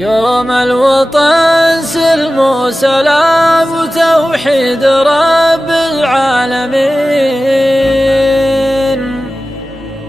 يوم الوطن سلم وسلام وتوحيد رب العالمين.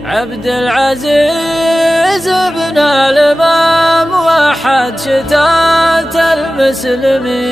عبد العزيز بن الإمام وحد شتات المسلمين.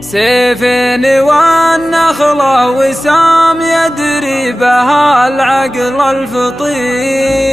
سيفين والنخلة وسام يدري بها العقل الفطين،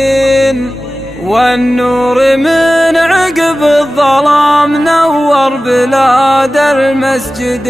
والنور من عقب الظلام نور بلاد المسجدين.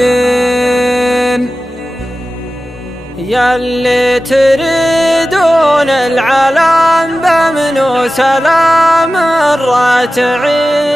ياللي تريدون العالم بأمن وسلام الراتعين،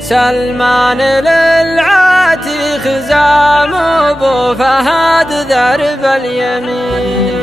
سلمان للعاتي خزام أبو فهد درب اليمين.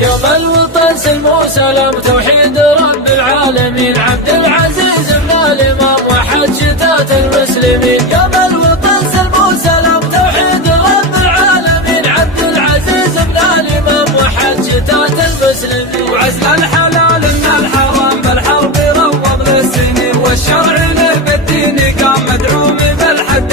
يوم الوطن سلم وسلام توحيد رب العالمين. عبد العزيز بن الإمام وحد شتات المسلمين. يوم الوطن سلم وسلام توحيد رب العالمين. عبد العزيز بن الإمام وحد شتات المسلمين. وعزل الحلال من الحرام بالحرب روض للسنين، والشرع له بالدين قام مدعوم بالحد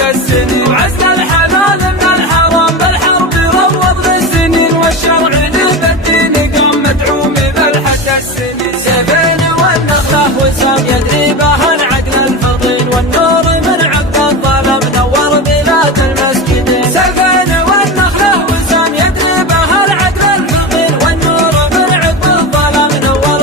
السنين. وعزل الحلال من الحرام بالحرب روض للسنين، والشرع له بالدين قام مدعوم بالحد السنين. سيفين والنخلة وسام يدري بها العقل الفطين، والنور من عقب الظلم نور بلاد المسجدين. سيفين والنخلة وسام يدري بها العقل الفطين، والنور من عقب الظلم نور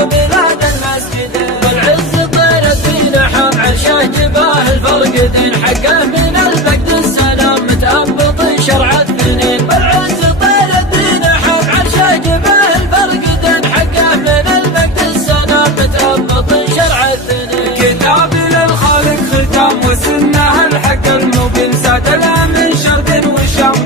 بلاد المسجدين. والعز طير الدين حام عرشه جباه الفرقدين، حقه من الفقد السلام متأبط شرع الثنين. والعز طير الدين حام عرشه جباه الفرقدين، حقه من الفقد السلام متأبط شرع الثنين. كتاب للخالق ختام وسنه الحق المبين، سادله من شرق وشام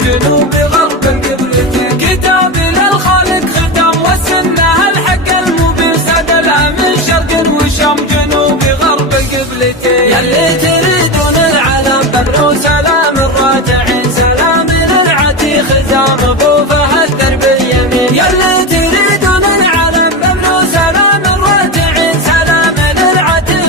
جنوب غرب القبلتين. كتاب للخالق ختام وسنه الحق المبين، سادله من شرق وشام جنوب غرب القبلتين. ياللي تريدون العالم بأمن وسلام الراتعين، سلام للعتي خزام أبو فهد درب اليمين. ياللي تريدون العالم بأمن وسلام الراتعين، سلام للعتي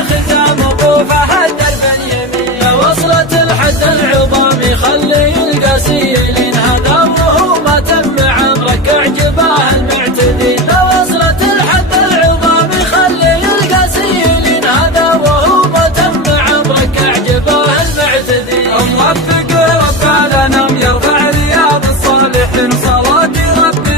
خزام أبو فهد درب اليمين. لو وصلت الحد العظام يخلي القاسيين، هذا وهو ما تم عمرك اعجباه المعتدين. لو وصلت الحد العظام يخلي القاسيين، هذا وهو ما تم عمرك اعجباه المعتدين. موفق رب الانام يرفع رياض الصالحين، صلاتي ربي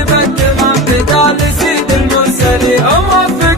بالتمام بدال سيد المرسلين. موفق